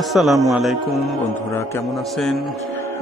আসসালামু আলাইকুম বন্ধুরা, কেমন আছেন?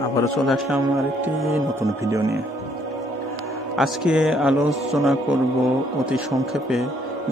আবারও চলে আসলাম আরেকটি নতুন ভিডিও নিয়ে। আজকে আলোচনা করব অতি সংক্ষেপে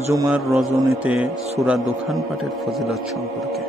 জুমার রজনীতে সূরা দুখান পাঠের ফজিলত সম্পর্কে।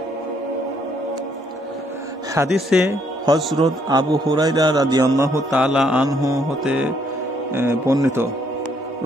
হাদিসে হযরত আবু হুরায়রা রাদিয়াল্লাহু তাআলা আনহু হতে বর্ণিত,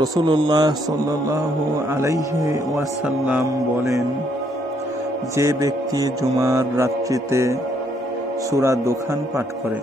রাসূলুল্লাহ সাল্লাল্লাহু আলাইহি ওয়াসাল্লাম বলেন, যে ব্যক্তি জুমার রাত্রিতে সূরা দুখান পাঠ করে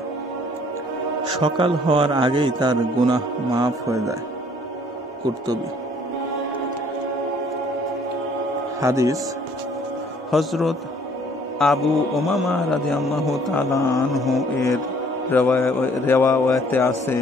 সকাল হওয়ার আগেই তার গুনাহ মাফ হয়ে যায়। কুরতুবী। হাদিস হযরত আবু উমামা রাদিয়াল্লাহু তাআলা আনহু এর রিওয়ায়াতে আছে,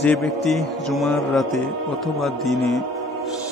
যে ব্যক্তি জুমার রাতে অথবা দিনে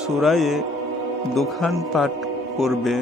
সূরায়ে দুখান পাঠ করবে,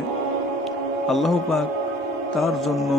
আল্লাহ পাক তার জন্য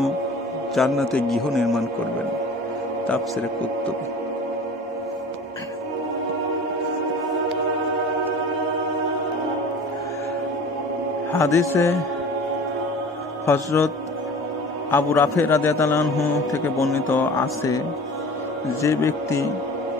জান্নাতে গৃহ নির্মাণ করবেন। তাফসীরে কুরতুবী। হাদিসে হযরত আবু রাফি রাদিয়াল্লাহু আনহু থেকে বর্ণিত আছে, যে ব্যক্তি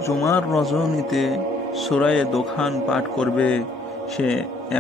জুমার রজনীতে সূরায়ে দুখান পাঠ করবে সে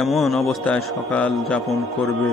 এমন অবস্থায় সকাল যাপন করবে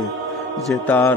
যে তার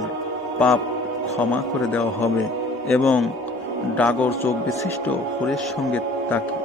পাপ ক্ষমা করে দেওয়া হবে এবং ডাগর চোখ বিশিষ্ট হুরের সঙ্গে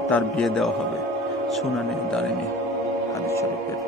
তার বিয়ে দেওয়া হবে। সুনানে দারিমি হাদিস শরীফের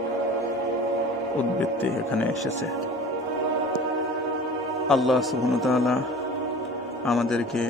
উদ্ধৃতি এখানে এসেছে। আল্লাহ সুবহানাহু ওয়া তাআলা আমাদেরকে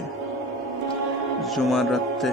জুমার রাতে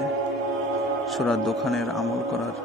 সূরা দুখানের আমল করার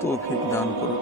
তৌফিক দান করুন।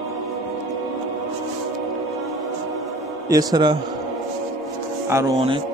এছাড়া আরো অনেক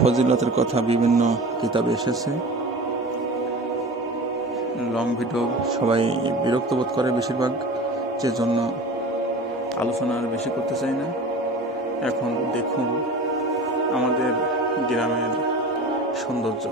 ফজিলতের কথা বিভিন্ন কিতাবে এসেছে। লং ভিডিও সবাই বিরক্ত বোধ করে বেশিরভাগ, যে জন্য আলোচনা আর বেশি করতে চাই না। এখন দেখুন আমাদের গ্রামের সৌন্দর্য,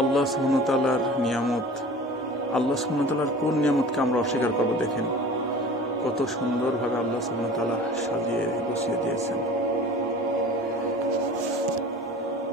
আল্লাহ সুবহানাহু ওয়া তাআলার নিয়ামত। আল্লাহ সুবহানাহু ওয়া তাআলার কোন নিয়ামতকে আমরা অস্বীকার করব? দেখেন কত সুন্দরভাবে আল্লাহ সুবহানাহু ওয়া তাআলা সাজিয়ে গুছিয়ে দিয়েছেন।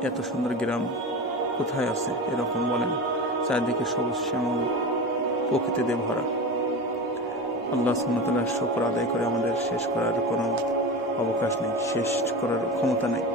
এত সুন্দর গ্রাম কোথায় আছে এরকম বলেন? চারদিকে সবুজ শ্যামল প্রকৃতিতে ভরা। আল্লাহ সুবহানাহু ওয়া তাআলার শুকর আদায় করে আমাদের শেষ করার কোনো অবকাশ নেই, শেষ করার ক্ষমতা নেই।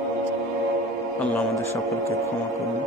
আল্লাহ আমাদের সকলকে ক্ষমা করুন,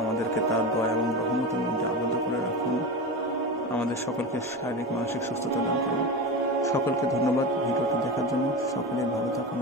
আমাদেরকে তার দয়া এবং রহমতের মধ্যে আবদ্ধ করে রাখুন, আমাদের সকলকে শারীরিক মানসিক সুস্থতা দান করুন। সকলকে ধন্যবাদ ভিডিওটি দেখার জন্য। সকলেই ভালো থাকুন।